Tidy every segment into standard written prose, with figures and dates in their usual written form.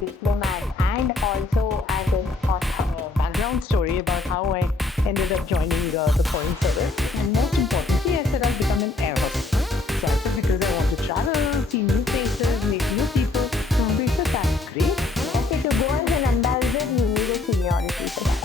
diplomat and also as an author. Background story about how I ended up joining the foreign service. And most importantly, I said I'll become an air hostess. So I said because I want to travel, see new places, meet new people. So he said that's great. Okay, to go as an ambassador, you need a seniority for that.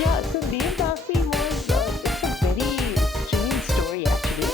Yeah, so Devdasi was it's a very strange story actually,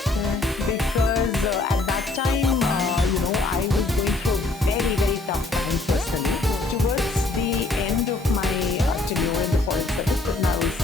because at that time, I was going through a very, very tough time personally. Towards the end of my tenure in the foreign service, when I was,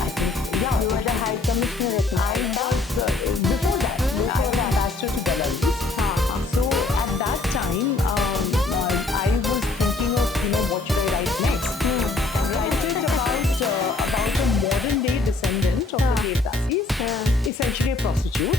I think, yeah, You were the High Commissioner at I was before that, I was ambassador to Belarus. So at that time, I was thinking of what should I write next. Write it about a modern day descendant of the Devdasis, essentially a prostitute,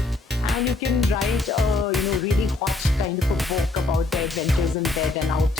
and you can write a really hot kind of a book about their adventures in bed and out,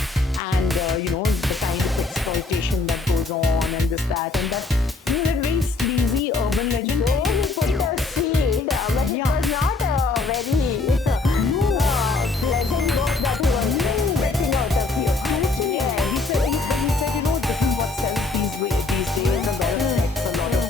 and the kind of exploitation that goes on and this that and that. That very sleazy urban legend. Though he put a seed, but it was not a very pleasant book that he was getting out of you. Yeah, he said, this is what sells these days, a lot of sex, a lot of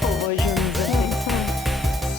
perversions and things.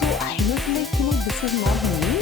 So I was like, this is not me.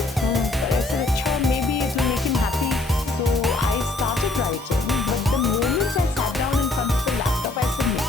But I said, sure, maybe it will make him happy. So I started writing, but the moment I sat down in front of the laptop, I said, no,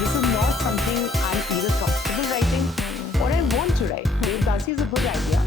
this is not something I'm either comfortable writing or I want to write. Dasi is a good idea.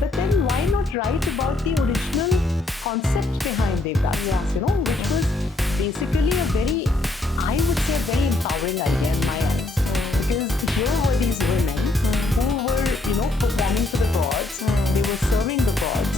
But then why not write about the original concept behind Devdasi, which was basically a very, I would say, a very empowering idea in my eyes. Because here were these women who were, performing for the gods, they were serving the gods,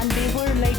and they were like,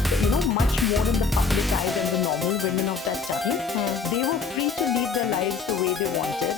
much more in the public eye than the normal women of that time. They were free to lead their lives the way they wanted.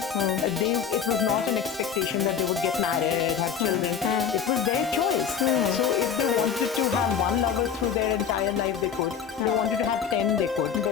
It was not an expectation that they would get married, have children. It was their choice. So if they wanted to have one lover through their entire life, they could. If they wanted to have 10, they could. If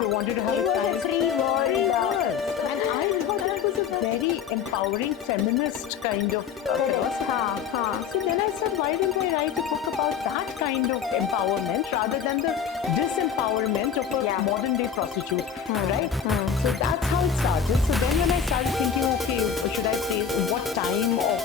they wanted to have It a was child, a free world. and I thought that was a very empowering feminist kind of philosophy. So then I said, why didn't I write a book about that kind of empowerment rather than the disempowerment of a modern day prostitute, right? So that's how it started. So then when I started thinking, okay, should I place what time of,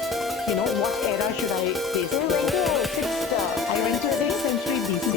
what era should I place? I went to 6th century BC,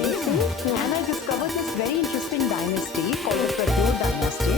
and I discovered this very interesting dynasty called the Folklore dynasty,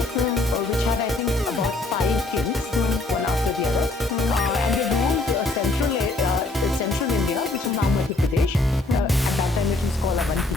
which had, I think, about 5 kings, one after the other, and they ruled central India, which is now Madhya Pradesh. At that time, it was called Avanti,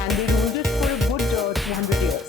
and they ruled it for a good 200 years.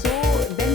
So then,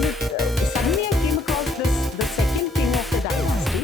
suddenly, I came across the second king of the dynasty,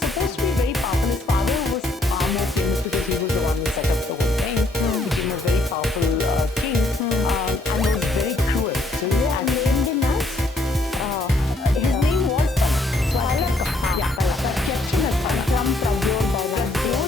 supposed to be very powerful. His father was far more famous because he was the one who set up the whole thing. Became a very powerful king, and was very cruel. So he had his name was Palak. Yeah, Palak. Kept him as Palak. From Pradyot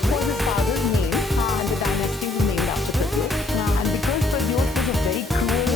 was his father's name, and the dynasty was named after Pradyot. And because Pradyot was a very cruel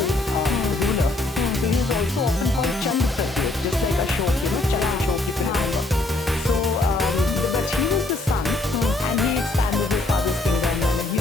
ruler, so he was also often called Chand Pradyot, just like Ashok, Chand Ashok, you can remember. So, but he was the son, and he expanded his father's kingdom, and he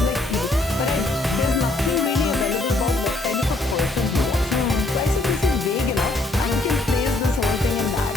but there's nothing really available about what kind of a person he was. So I said, this is vague enough. I can place this whole thing in that.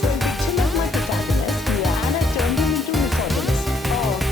So I picked him as my protagonist, and I turned him into a misogynist,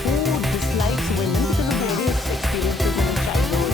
who dislikes women because of various experiences in his childhood.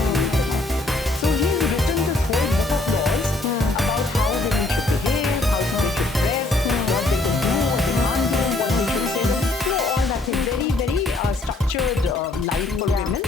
So he's written this whole book of laws about how women should behave, how they should dress, what they can do, what they can't do, what they should say. All that thing. Very, very structured life for women,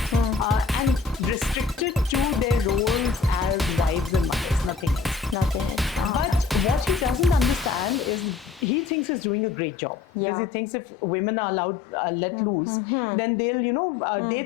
and restricted to their roles as wives and mothers, nothing else. But what he doesn't understand is he thinks he's doing a great job, because he thinks if women are allowed let loose, then they'll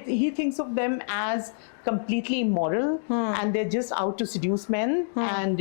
he thinks of them as completely immoral, and they're just out to seduce men and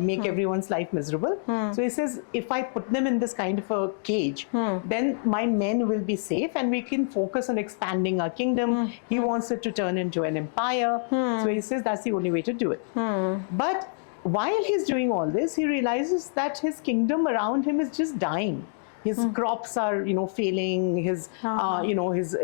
make everyone's life miserable. So he says, if I put them in this kind of a cage, then my men will be safe and we can focus on expanding our kingdom. He wants it to turn into an empire. So he says that's the only way to do it. But while he's doing all this, he realizes that his kingdom around him is just dying. His crops are, failing. His,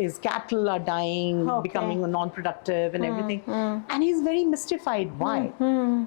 his cattle are dying, becoming non-productive and everything. And he's very mystified. Why?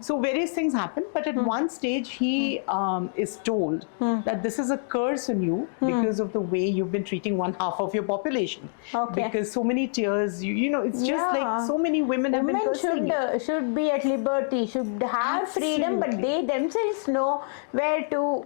So various things happen. But at one stage, he is told that this is a curse on you because of the way you've been treating one half of your population. Because so many tears, it's just like so many women have been cursing should be at liberty, should have freedom, but they themselves know where to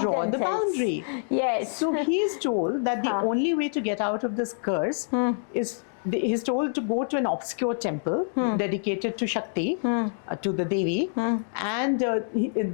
draw the boundary. Yes. So he's told that the only way to get out of this curse is he's told to go to an obscure temple dedicated to Shakti, to the Devi, and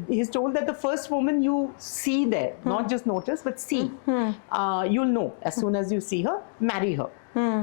he's told that the first woman you see there, not just notice, but see, you'll know as soon as you see her, marry her.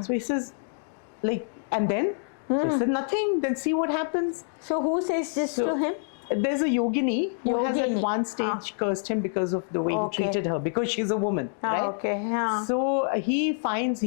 So he says, and then? So he said, nothing, then see what happens. So who says this to him? There's a yogini who has at one stage cursed him because of the way he treated her, because she's a woman, right? So he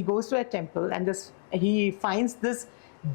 goes to a temple and he finds this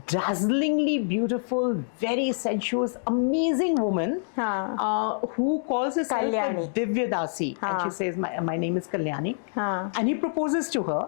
dazzlingly beautiful, very sensuous, amazing woman who calls herself a Devdasi. And she says, my name is Kalyani. And he proposes to her.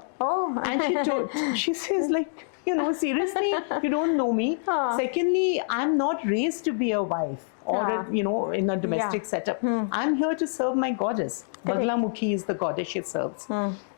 And she says, seriously, you don't know me. Secondly, I'm not raised to be a wife or, in a domestic setup. I'm here to serve my goddess. Baglamukhi is the goddess she serves.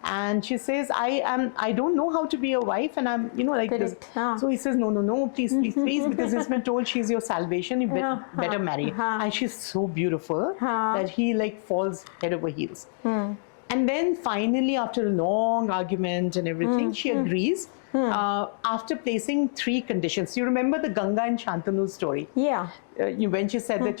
And she says, I don't know how to be a wife, and I'm, this. So he says, no, please, because he's been told she's your salvation, you better marry. And she's so beautiful that he falls head over heels. And then finally, after a long argument and everything, she agrees. After placing 3 conditions. You remember the Ganga and Shantanu story? Yeah. When she said that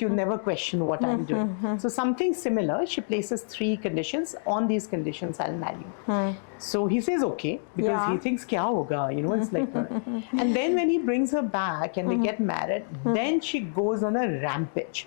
you'll never question what I'm doing. So something similar, she places 3 conditions. On these conditions, I'll marry you. So he says okay, because he thinks, kya hoga? It's like that. And then when he brings her back and they get married, then she goes on a rampage.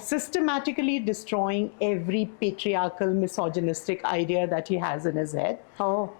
Systematically destroying every patriarchal, misogynistic idea that he has in his head.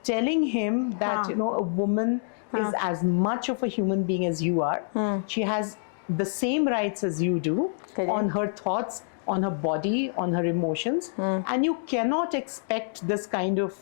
Telling him that, a woman is as much of a human being as you are. She has the same rights as you do on her thoughts, on her body, on her emotions. And you cannot expect this kind of,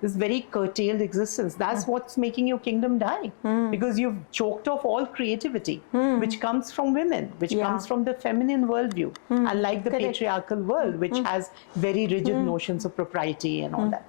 this very curtailed existence. That's what's making your kingdom die. Because you've choked off all creativity, which comes from women, which comes from the feminine worldview, unlike the patriarchal world, which has very rigid notions of propriety and all that.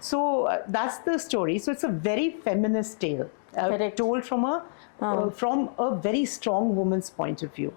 So that's the story. So it's a very feminist tale, told from a very strong woman's point of view.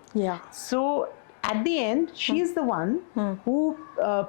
So at the end, she's the one who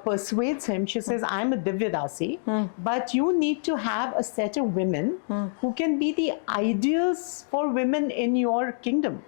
persuades him. She says, I'm a Devdasi, but you need to have a set of women who can be the ideals for women in your kingdom.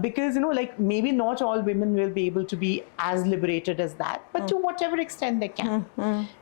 Because, maybe not all women will be able to be as liberated as that, but to whatever extent they can.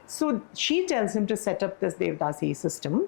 So she tells him to set up this Devdasi system,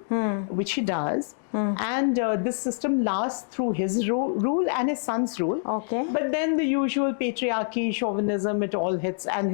which he does. And this system lasts through his rule and his son's rule. But then the usual patriarchy, chauvinism, it all hits, and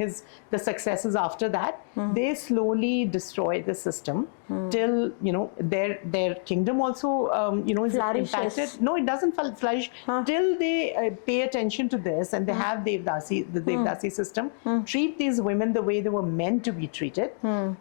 the successes after that, they slowly destroy the system till, their kingdom also, is impacted. No, it doesn't flourish till they pay attention to this, and they have the Devdasi system, treat these women the way they were meant to be treated.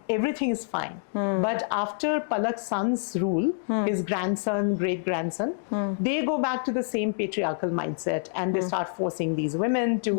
Everything is fine. But after Palak's son's rule, his grandson, great-grandson, they go back to the same patriarchal mindset, and they start forcing these women to,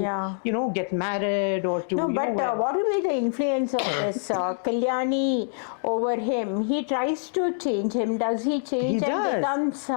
get married or to, what will be the influence of this Kalyani over him? He tries to change him. Does he change? He does.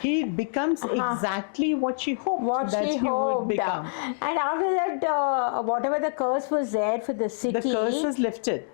He becomes exactly what she hoped would become. And after that, whatever the curse was there for the city, the curse is lifted.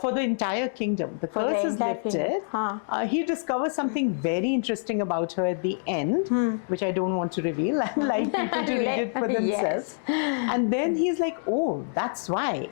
For the entire kingdom. The curse is lifted. He discovers something very interesting about her at the end, which I don't want to reveal. I like people to read it for themselves. And then he's like, oh, that's why.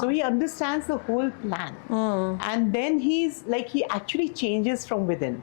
So he understands the whole plan. And then he actually changes from within.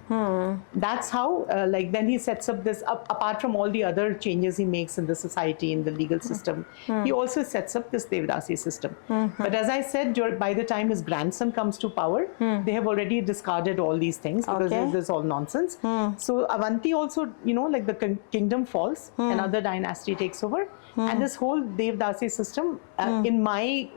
That's how, then he sets up this, apart from all the other changes he makes in the society, in the legal system, he also sets up this Devdasi system. But as I said, by the time his grandson comes to power, they have already discarded all these things because this is all nonsense. So Avanti also, the kingdom falls, another dynasty takes over, And this whole Devdasi system, in my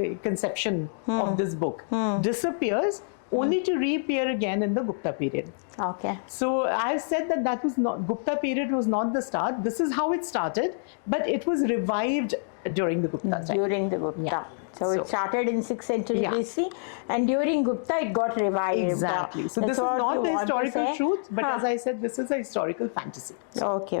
conception of this book, disappears only to reappear again in the Gupta period. Okay. So I've said that that was not, Gupta period was not the start. This is how it started, but it was revived during the Gupta time. During the Gupta. Yeah. So it started in 6th century BC, and during Gupta it got revived. Exactly. So this is not the historical truth, but as I said, this is a historical fantasy. Okay,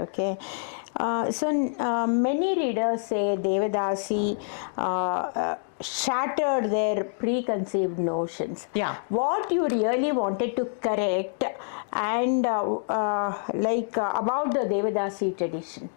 okay. Many readers say Devdasi shattered their preconceived notions. Yeah. What you really wanted to correct and about the Devdasi tradition?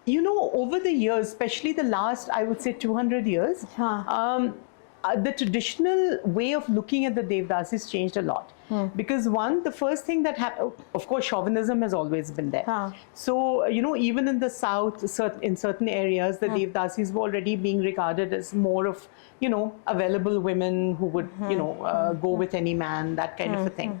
You know, over the years, especially the last, I would say 200 years, the traditional way of looking at the Devdasis changed a lot. Because the first thing that happened, of course, chauvinism has always been there. So, you know, even in the South, in certain areas, the Devdasis were already being regarded as more of, you know, available women who would, you know, go with any man, that kind of a thing.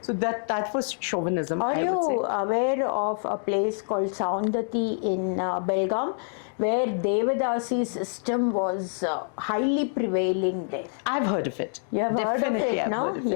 So that was chauvinism, Are I would say. you aware of a place called Saundati in Belgaum, where Devdasi system was highly prevailing there? I've heard of it. You have Definitely heard of it, no? heard of it.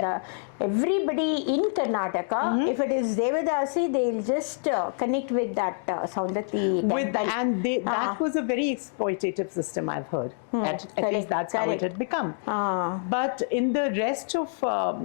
Yeah, everybody in Karnataka, if it is Devdasi, they'll just connect with that Saundati temple. That was a very exploitative system, I've heard. At least that's how it had become. But in the rest of,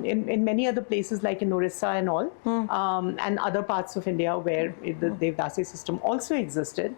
in many other places like in Orissa and all, and other parts of India where the Devdasi system also existed,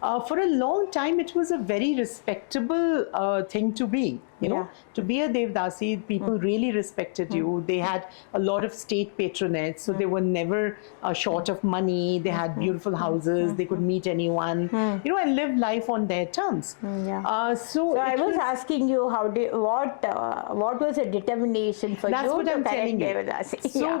for a long time it was a very respectable thing to be. You know, to be a Devdasi, people really respected you. They had a lot of state patronage, so they were never short of money. They had beautiful houses. They could meet anyone, you know, and live life on their terms. So I was asking you, what was the determination for that's you what to I'm correct telling you. Devdasi? So,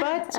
but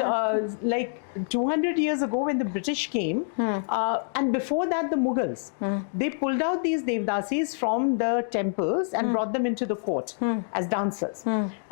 like 200 years ago when the British came, and before that the Mughals, they pulled out these Devdasis from the temples and brought them into the court as dancers.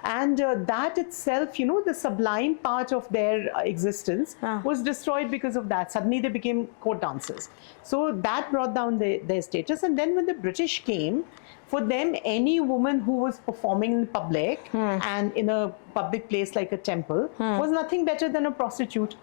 And that itself, you know, the sublime part of their existence was destroyed because of that. Suddenly they became court dancers. So that brought down their status. And then when the British came, for them, any woman who was performing in public and in a public place like a temple was nothing better than a prostitute.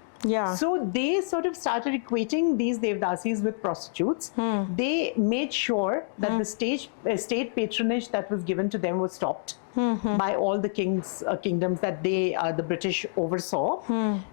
So they sort of started equating these Devdasis with prostitutes. They made sure that the state patronage that was given to them was stopped by all the kingdoms that the British oversaw.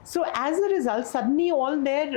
So as a result, suddenly all their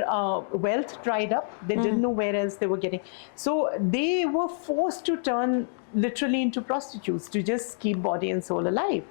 wealth dried up. They didn't know where else they were getting. So they were forced to turn literally into prostitutes to just keep body and soul alive.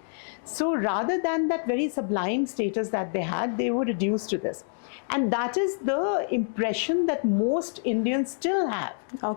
So rather than that very sublime status that they had, they were reduced to this. And that is the impression that most Indians still have.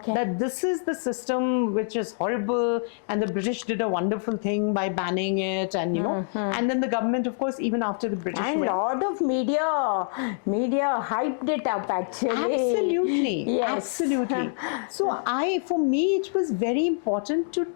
That this is the system which is horrible, and the British did a wonderful thing by banning it, and you know, and then the government, of course, even after the British and a lot of media hyped it up actually. Absolutely, absolutely. So for me, it was very important to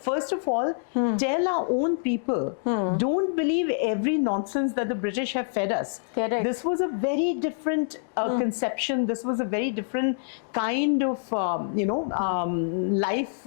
first of all, tell our own people, don't believe every nonsense that the British have fed us. This was a very different conception. This was a very different kind of, life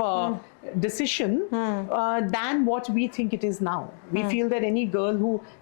decision than what we think it is now. We feel that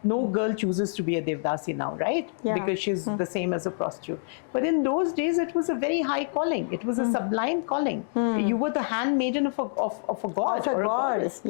no girl chooses to be a Devdasi now, right? Because she's the same as a prostitute. But in those days, it was a very high calling. It was a sublime calling. You were the handmaiden of a god or a goddess.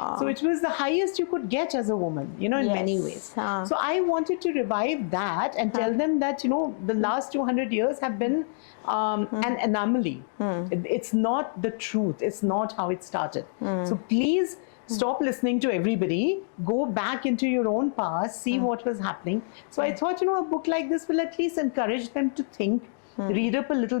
So it was the highest you could get as a woman, you know, in many ways. So I wanted to revive that and tell them that, you know, the last 200 years have been an anomaly. It's not the truth. It's not how it started. So please stop listening to everybody. Go back into your own past, see what was happening. So I thought, you know, a book like this will at least encourage them to think, read up a little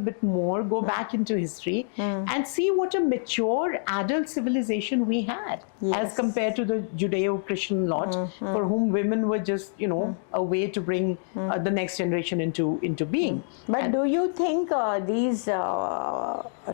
bit more, go back into history and see what a mature adult civilization we had as compared to the Judeo-Christian lot for whom women were just, you know, a way to bring the next generation into being. But do you think these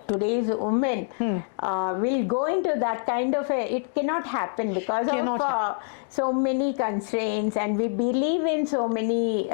today's women will go into that kind of it cannot happen because of so many constraints, and we believe in so many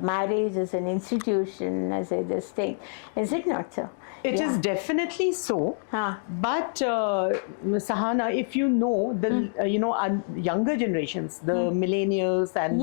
marriage as an institution institution, as this thing. Is it not so? It is definitely so, but Sahana, if you know the our younger generations, the millennials and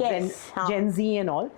Gen Z and all,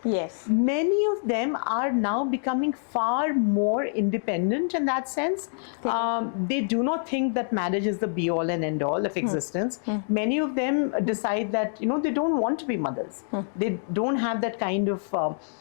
many of them are now becoming far more independent in that sense. They do not think that marriage is the be all and end all of existence. Many of them decide that they don't want to be mothers. They don't have that kind of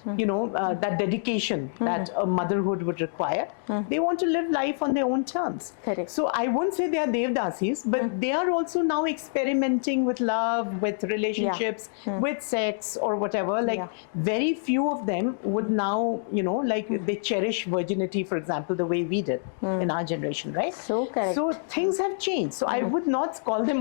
that dedication that a motherhood would require. They want to live life on their own terms. Correct. So I won't say they are Devdasis, but they are also now experimenting with love, with relationships, with sex or whatever. Like very few of them would now, like they cherish virginity, for example, the way we did in our generation, right? So correct. So things have changed. So I would not call them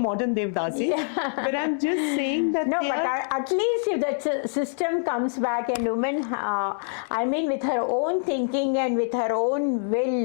modern Devdasis, but I'm just saying that at least if that system comes back and women, I mean, with her own thinking and with her own will,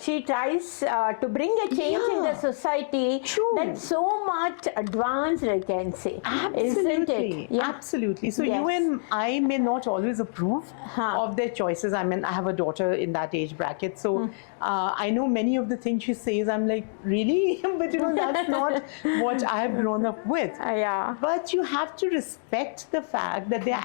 she tries to bring a change in the society. That's so much advanced, I can say. Isn't it? Absolutely. So you and I may not always approve of their choices. I mean, I have a daughter in that age bracket, so I know many of the things she says, I'm like, really? But that's not what I have grown up with. But you have to respect the fact that they are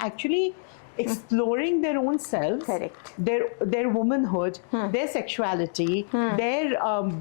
actually exploring their own selves, their womanhood, their sexuality, their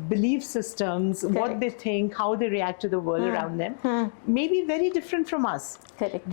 belief systems, what they think, how they react to the world around them, may be very different from us.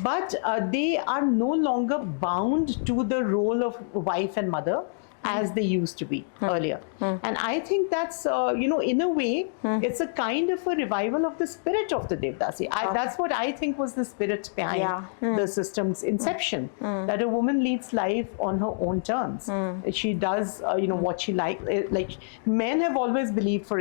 But they are no longer bound to the role of wife and mother as they used to be earlier. And I think that's, in a way, it's a kind of a revival of the spirit of the Devdasi. That's what I think was the spirit behind the system's inception, that a woman leads life on her own terms. She does, what she likes. Like men have always believed, for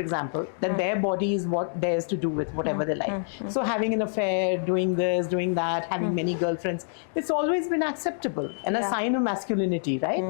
example, that their body is what theirs to do with whatever they like. So having an affair, doing this, doing that, having many girlfriends, it's always been acceptable and a sign of masculinity, right?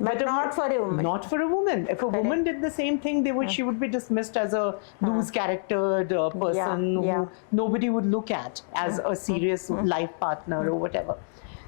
But not for a woman. Not for a woman. If a woman did the same thing, she would be dismissed as a loose-charactered person who nobody would look at as a serious life partner or whatever.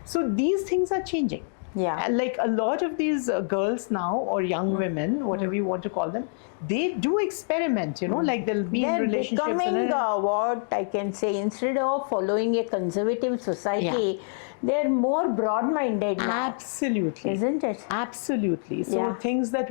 So these things are changing. And like a lot of these girls now, or young women, whatever you want to call them, they do experiment, like they'll be in relationships. They're becoming what I can say, instead of following a conservative society, they're more broad-minded now. Absolutely. Isn't it? Absolutely. So things that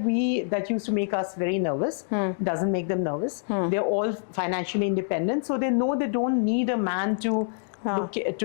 used to make us very nervous doesn't make them nervous. They're all financially independent, so they know they don't need a man to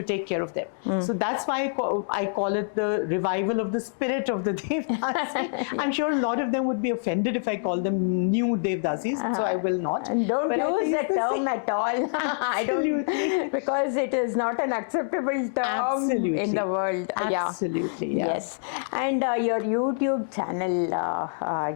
take care of them. So that's why I call it the revival of the spirit of the Devdasi. I'm sure a lot of them would be offended if I call them new Devdasis, so I will not. And don't use the term at all. I don't, because it is not an acceptable term in the world. Absolutely. Yes. And your YouTube channel,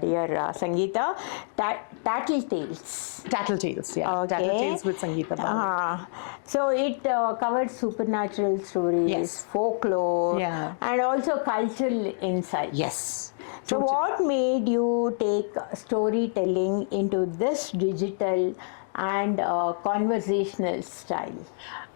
dear Sangeeta, Tattletales. Tattletales, Tattletales with Sangeeta. So it covers supernatural stories, folklore, and also cultural insights. Yes. So what made you take storytelling into this digital and conversational style?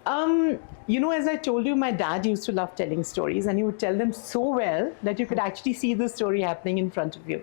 As I told you, my dad used to love telling stories, and he would tell them so well that you could actually see the story happening in front of you.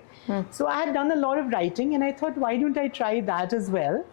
So I had done a lot of writing, and I thought, why don't I try that as well?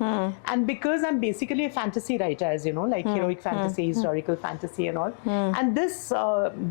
And because I'm basically a fantasy writer, as you know, like heroic fantasy, historical fantasy and all. And this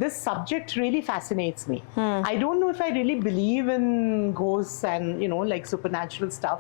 subject really fascinates me. I don't know if I really believe in ghosts and, like supernatural stuff.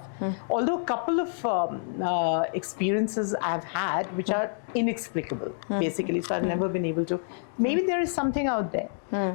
Although a couple of experiences I've had which are inexplicable, basically. So I've never been able to. Maybe there is something out there.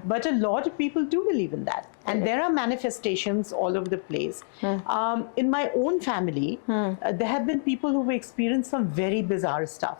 But a lot of people do believe in that. And there are manifestations all over the place. In my own family, there have been people who have experienced some very bizarre stuff.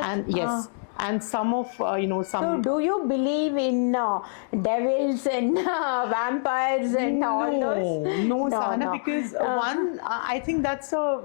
And yes. And some of, some... So do you believe in devils and vampires and all those? No, Sana, because one, I think that's a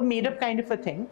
made-up kind of a thing.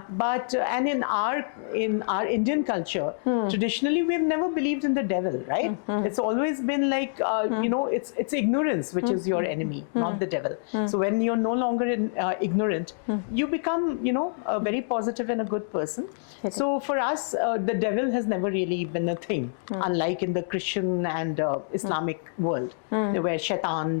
But, and in our Indian culture, traditionally we've never believed in the devil, right? It's always been like, it's ignorance which is your enemy, not the devil. So when you're no longer ignorant, you become, a very positive and a good person. So for us, us, the devil has never really been a thing, unlike in the Christian and Islamic world, where shaitan,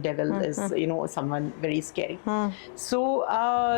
devil is, someone very scary. So,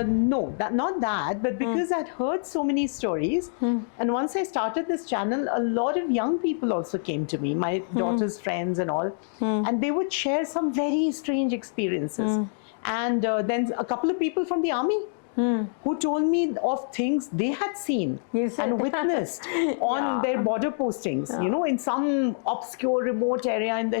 no, not that, but because I'd heard so many stories, and once I started this channel, a lot of young people also came to me, my daughter's friends and all, and they would share some very strange experiences. And then a couple of people from the army who told me of things they had seen and witnessed on their border postings, in some obscure remote area in the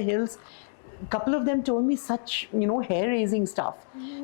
hills. A couple of them told me such, hair-raising stuff.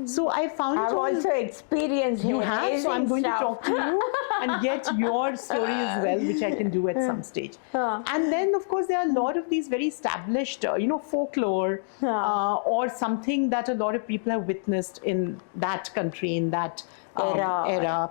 So I found I've also experienced you have, so I'm going to talk to you and get your story as well, which I can do at some stage. And then, of course, there are a lot of these very established, folklore or something that a lot of people have witnessed in that country, in that era.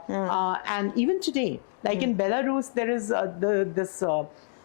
And even today, like in Belarus, there is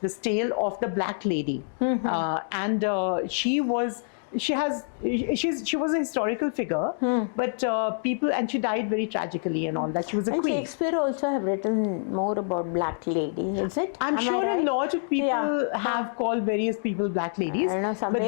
this tale of the black lady, and she was a historical figure, but people, and she died very tragically and all that. She was a queen. Shakespeare also have written more about black lady, is it? I'm sure a lot of people have called various people black ladies. I don't know, somewhere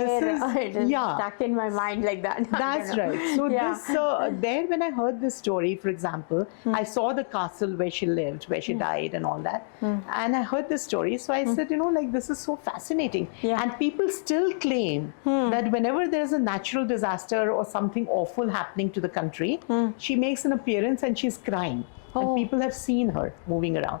it is stuck in my mind like that. That's right. So there, when I heard this story, for example, I saw the castle where she lived, where she died and all that, and I heard this story. So I said, this is so fascinating. And people still claim that whenever there is a natural disaster or something awful happening to the country, she makes an appearance and she's crying. And people have seen her moving around,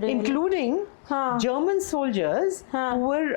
including German soldiers who were,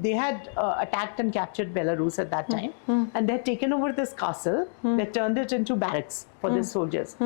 they had attacked and captured Belarus at that time, and they had taken over this castle, they turned it into barracks for the soldiers.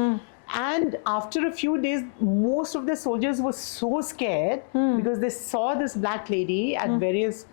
And after a few days, most of the soldiers were so scared because they saw this black lady at various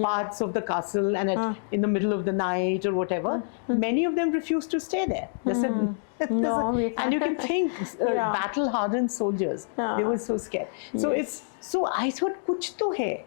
parts of the castle and in the middle of the night or whatever. Many of them refused to stay there. They said, and you can think battle-hardened soldiers, they were so scared. So I thought, kuch to hai,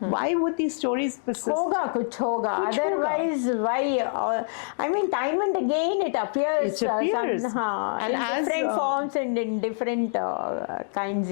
Why would these stories persist? Hoga, kuch hoga. Otherwise, why? I mean, time and again it appears. It appears. And in different forms and in different kinds,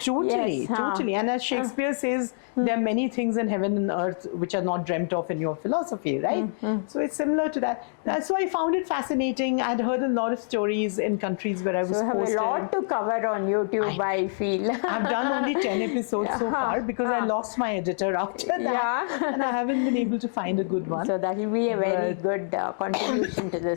Totally, totally. And as Shakespeare says, there are many things in heaven and earth which are not dreamt of in your philosophy, right? So it's similar to that. So I found it fascinating. I'd heard a lot of stories in countries where I was posted. So you have a lot to cover on YouTube, I feel. I've done only 10 episodes so far because I lost my editor after that. And I haven't been able to find a good one. So that will be a very good contribution to the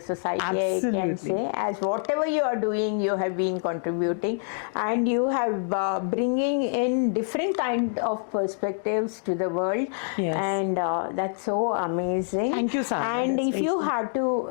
society, absolutely. I can say. As whatever you are doing, you have been contributing, and you have bringing in different kind of perspectives to the world. And that's so amazing. Thank you, Sandra. And if you have to,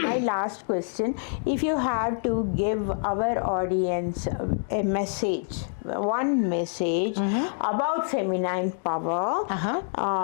my last question, if you have to give our audience a message, one message about feminine power,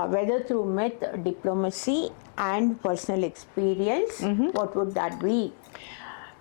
whether through myth, diplomacy and personal experience, what would that be?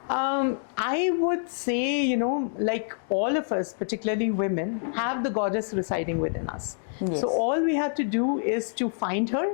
I would say, like all of us, particularly women, have the goddess residing within us. So all we have to do is to find her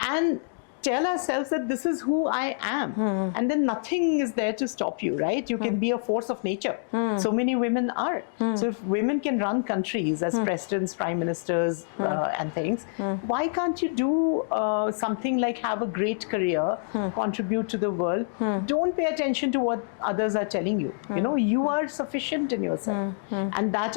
and tell ourselves that this is who I am. And then nothing is there to stop you, right? You can be a force of nature. So many women are. So if women can run countries as presidents, prime ministers, and things, why can't you do something like have a great career, contribute to the world? Don't pay attention to what others are telling you. You are sufficient in yourself. And that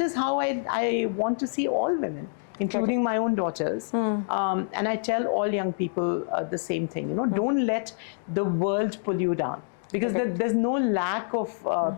is how I want to see all women, including my own daughters. And I tell all young people the same thing, don't let the world pull you down. Because there's no lack of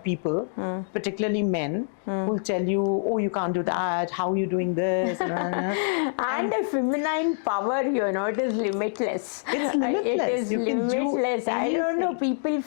people, particularly men, who'll tell you, oh, you can't do that, how are you doing this? And the feminine power, it is limitless. It's limitless. It is you limitless. Can do I don't know, people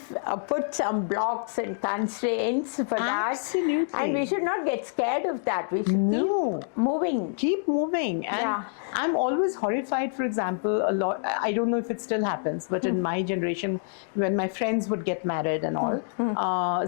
put some blocks and constraints for Absolutely. that. And we should not get scared of that. We should keep moving. Keep moving. And I'm always horrified, for example, a lot, I don't know if it still happens, but in my generation, when my friends would get married and all,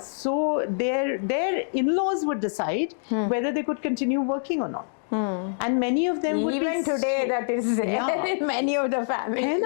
so their in-laws would decide whether they could continue working or not. And many of them would even today that is in many of the families.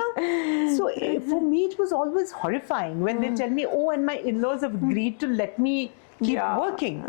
So for me it was always horrifying when they tell me, oh, and my in-laws have agreed to let me keep Yeah. working.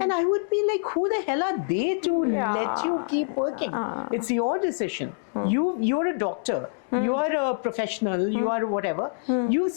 And I would be like, who the hell are they to let you keep working? It's your decision. You're a doctor. You are a professional. You are whatever. Your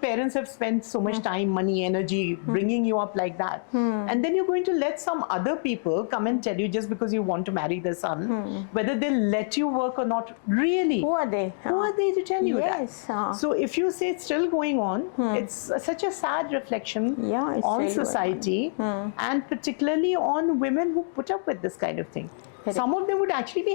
parents have spent so much time, money, energy bringing you up like that. And then you're going to let some other people come and tell you just because you want to marry their son, whether they'll let you work or not. Really? Who are they? Who are they to tell you Yes. that? So if you say it's still going on, it's such a sad reflection Yeah, it's on still going society and particularly on women who put up with this kind of thing. Some of them would actually be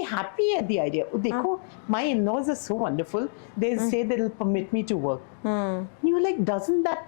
happy at the idea. Oh, dekho, my in-laws are so wonderful. They say they'll permit me to work. You're like, doesn't that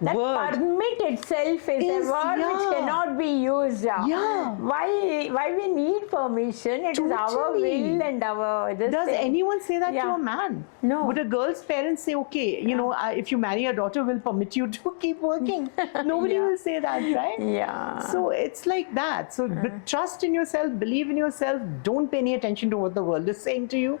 word permit itself is a word which cannot be used. Why we need permission? It is our will and our this Does thing. anyone say that to a man? No. Would a girl's parents say, okay, you know, if you marry a daughter, we'll permit you to keep working? Nobody will say that, right? Yeah. So it's like that. So trust in yourself, believe in yourself, don't pay any attention to what the world is saying to you.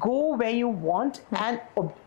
Go where you want and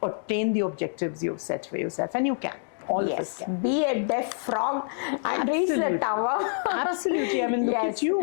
obtain the objectives you've set for yourself, and you can. All of us can. Be a deaf frog and reach the tower. Absolutely. I mean, look at you,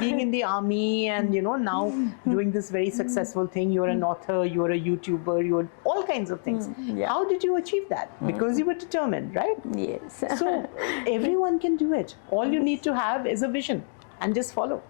being in the army and, you know, now doing this very successful thing. You're an author, you're a YouTuber, you're all kinds of things. How did you achieve that? Because you were determined, right? Yes. So everyone can do it. All you need to have is a vision and just follow.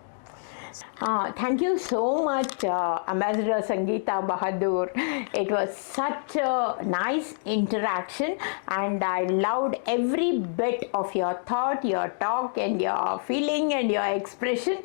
Thank you so much, Ambassador Sangeeta Bahadur. It was such a nice interaction, and I loved every bit of your thought, your talk, and your feeling and your expression.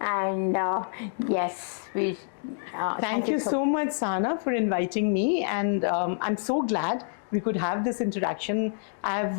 And yes, thank you so much, Sana, for inviting me, and I'm so glad we could have this interaction. I've,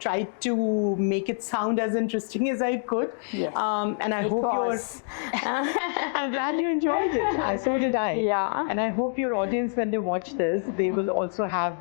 tried to make it sound as interesting as I could. Yes. And I hope I'm glad you enjoyed it. So did I. Yeah. And I hope your audience, when they watch this, they will also have,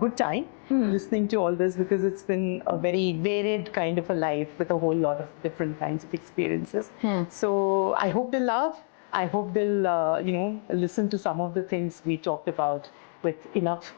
good time listening to all this, because it's been a very varied kind of a life with a whole lot of different kinds of experiences. So I hope they love. I hope they'll, listen to some of the things we talked about with enough,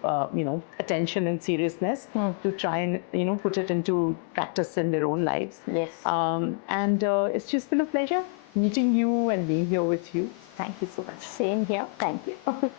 attention and seriousness to try and, put it into practice in their own lives. Yes. And it's just been a pleasure meeting you and being here with you. Thank you so much. Same here. Thank you.